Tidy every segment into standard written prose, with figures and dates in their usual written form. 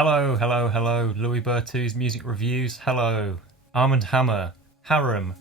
Hello, hello, hello, Louis Bertou's Music Reviews, hello. Armand Hammer, Haram.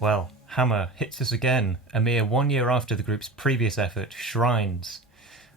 Well, Hammer hits us again, a mere 1 year after the group's previous effort, Shrines.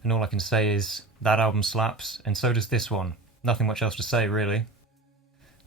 And all I can say is, that album slaps, and so does this one. Nothing much else to say, really.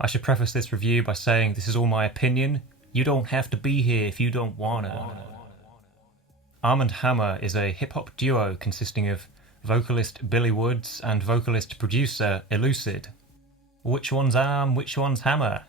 I should preface this review by saying this is all my opinion. You don't have to be here if you don't wanna. Armand Hammer is a hip-hop duo consisting of vocalist Billy Woods and vocalist-producer Elucid. Which one's Arm, which one's Hammer?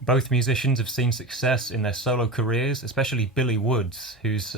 Both musicians have seen success in their solo careers, especially Billy Woods, whose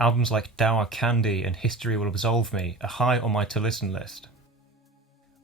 albums like Dour Candy and History Will Absolve Me are high on my to-listen list.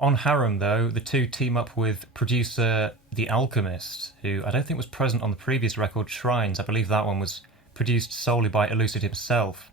On Haram, though, the two team up with producer The Alchemist, who I don't think was present on the previous record, Shrines. I believe that one was produced solely by Elucid himself.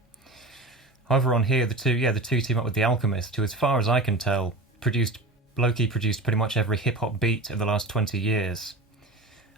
However, on here, the two team up with The Alchemist, who, as far as I can tell, produced pretty much every hip-hop beat of the last 20 years.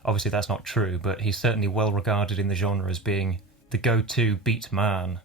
Obviously that's not true, but he's certainly well regarded in the genre as being the go-to beat man.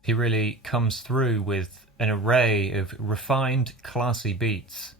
He really comes through with an array of refined, classy beats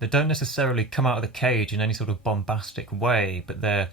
that don't necessarily come out of the cage in any sort of bombastic way, but they're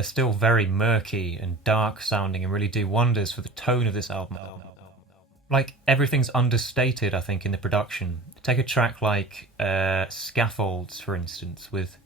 still very murky and dark sounding and really do wonders for the tone of this album. Like, everything's understated, I think, in the production. Take a track like Scaffolds, for instance, with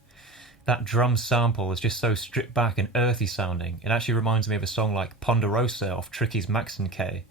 that drum sample is just so stripped back and earthy sounding. It actually reminds me of a song like Ponderosa off Tricky's Maxon K,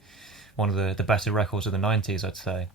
one of the better records of the 90s, I'd say.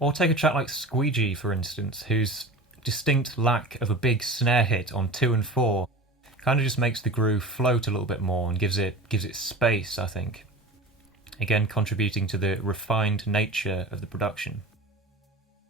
Or take a track like Squeegee, for instance, whose distinct lack of a big snare hit on 2 and 4 kind of just makes the groove float a little bit more and gives it space, I think. Again, contributing to the refined nature of the production.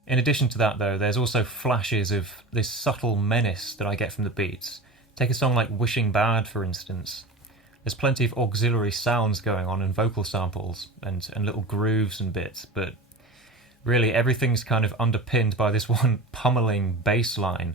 In addition to that, though, there's also flashes of this subtle menace that I get from the beats. Take a song like Wishing Bad, for instance. There's plenty of auxiliary sounds going on and vocal samples and little grooves and bits, but really everything's kind of underpinned by this one pummeling bass line.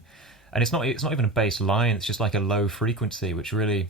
And it's not even a bass line, it's just like a low frequency, which really,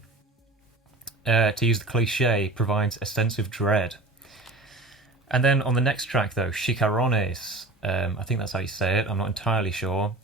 to use the cliche, provides a sense of dread. And then on the next track, though, Chicarones, I think that's how you say it, I'm not entirely sure.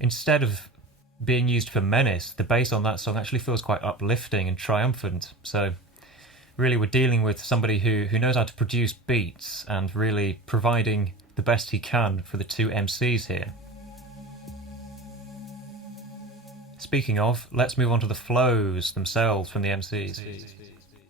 Instead of being used for menace, the bass on that song actually feels quite uplifting and triumphant. So really we're dealing with somebody who knows how to produce beats and really providing the best he can for the two MCs here. Speaking of, let's move on to the flows themselves from the MCs.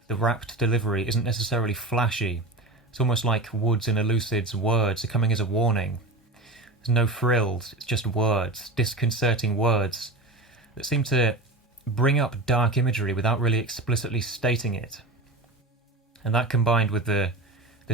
The rapped delivery isn't necessarily flashy. It's almost like Woods and Elucid's words are coming as a warning. There's no frills, it's just words, disconcerting words that seem to bring up dark imagery without really explicitly stating it. And that, combined with the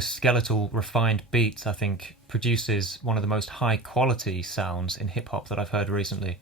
skeletal, refined beats, I think produces one of the most high-quality sounds in hip-hop that I've heard recently.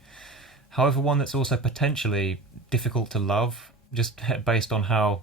However, one that's also potentially difficult to love, just based on how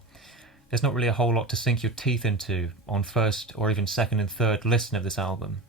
there's not really a whole lot to sink your teeth into on first or even second and third listen of this album.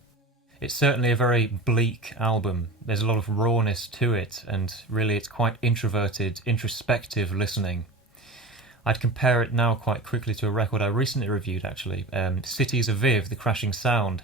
It's certainly a very bleak album. There's a lot of rawness to it, and really it's quite introverted, introspective listening. I'd compare it now quite quickly to a record I recently reviewed, actually, Cities of Viv, The Crashing Sound.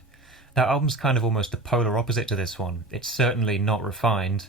That album's kind of almost the polar opposite to this one. It's certainly not refined.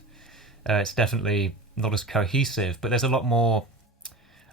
It's definitely not as cohesive, but there's a lot more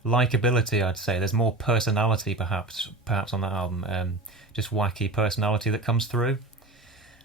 likability, I'd say. There's more personality, perhaps on that album. Just wacky personality that comes through.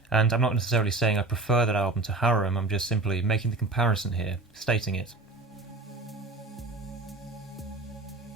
And I'm not necessarily saying I prefer that album to Haram, I'm just simply making the comparison here, stating it.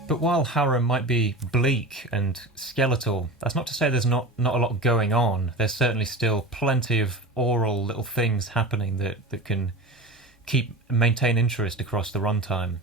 But while Haram might be bleak and skeletal, that's not to say there's not a lot going on. There's certainly still plenty of oral little things happening that can maintain interest across the runtime.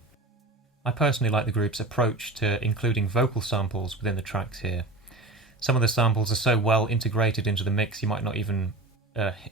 I personally like the group's approach to including vocal samples within the tracks here. Some of the samples are so well integrated into the mix you might not even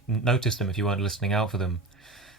notice them if you weren't listening out for them.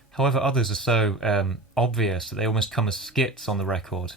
However, others are so obvious that they almost come as skits on the record.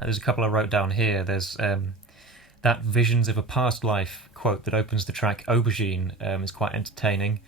There's a couple I wrote down here. There's that Visions of a Past Life quote that opens the track Aubergine is quite entertaining.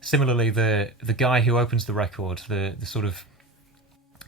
Similarly, the guy who opens the record, the sort of,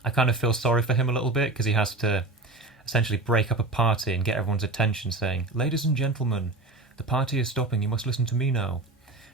I kind of feel sorry for him a little bit because he has to essentially break up a party and get everyone's attention saying, "Ladies and gentlemen, the party is stopping, you must listen to me now."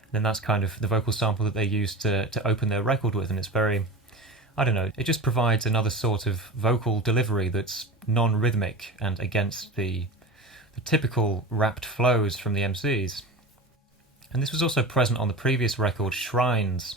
And then that's kind of the vocal sample that they use to open their record with, and it's very, I don't know, it just provides another sort of vocal delivery that's non-rhythmic and against the typical rapped flows from the MCs. And this was also present on the previous record, Shrines.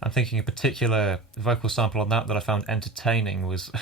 I'm thinking a particular vocal sample on that I found entertaining was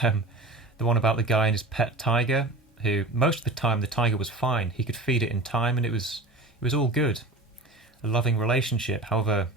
the one about the guy and his pet tiger, who most of the time the tiger was fine. He could feed it in time and it was all good. A loving relationship. However,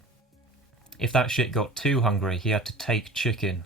if that shit got too hungry, he had to take chicken.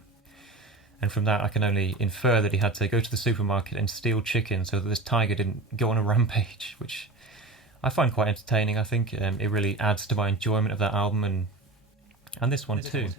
And from that I can only infer that he had to go to the supermarket and steal chicken so that this tiger didn't go on a rampage, which I find quite entertaining. I think it really adds to my enjoyment of that album and this one too.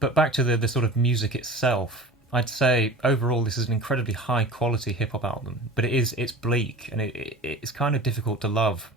But back to the sort of music itself, I'd say overall this is an incredibly high quality hip hop album, but it's bleak and it's kind of difficult to love,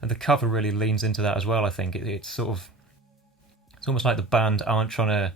and the cover really leans into that as well. I think it's almost like the band aren't trying to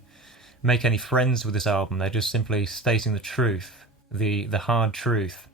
make any friends with this album. They're just simply stating the truth, the hard truth.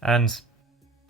And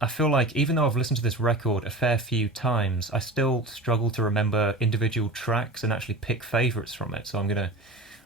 I feel like even though I've listened to this record a fair few times, I still struggle to remember individual tracks and actually pick favourites from it. So I'm gonna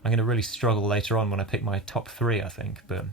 really struggle later on when I pick my top 3, I think. But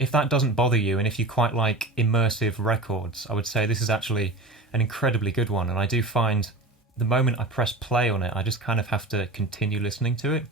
if that doesn't bother you, and if you quite like immersive records, I would say this is actually an incredibly good one. And I do find the moment I press play on it, I just kind of have to continue listening to it.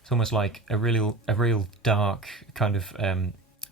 It's almost like a real dark kind of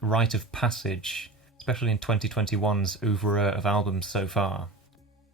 rite of passage, especially in 2021's oeuvre of albums so far.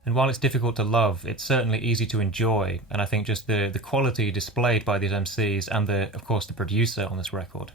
And while it's difficult to love, it's certainly easy to enjoy, and I think just the quality displayed by these MCs and of course the producer on this record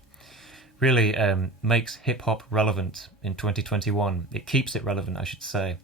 really makes hip-hop relevant in 2021. It keeps it relevant, I should say.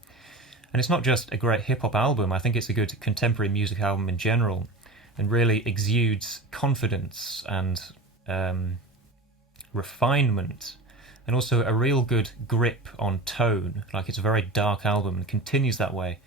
And it's not just a great hip-hop album, I think it's a good contemporary music album in general, and really exudes confidence and refinement, and also a real good grip on tone. Like, it's a very dark album and continues that way,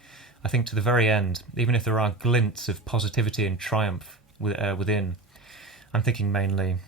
I think, to the very end, even if there are glints of positivity and triumph within. I'm thinking mainly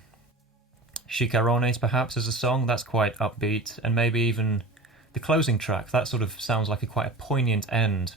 Chicarones, perhaps, as a song. That's quite upbeat, and maybe even the closing track. That sort of sounds like quite a poignant end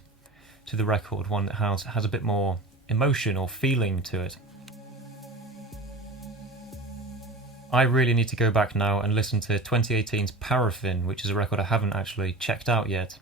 to the record, one that has a bit more emotion or feeling to it. I really need to go back now and listen to 2018's Paraffin, which is a record I haven't actually checked out yet.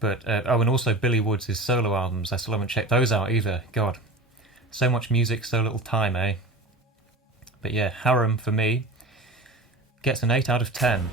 But and also Billy Woods' solo albums, I still haven't checked those out either. God, so much music, so little time, eh? But yeah, Haram, for me, gets an 8 out of 10.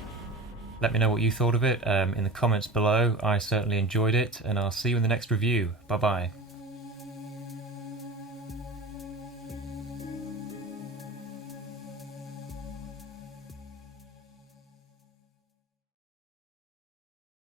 Let me know what you thought of it in the comments below. I certainly enjoyed it, and I'll see you in the next review. Bye bye.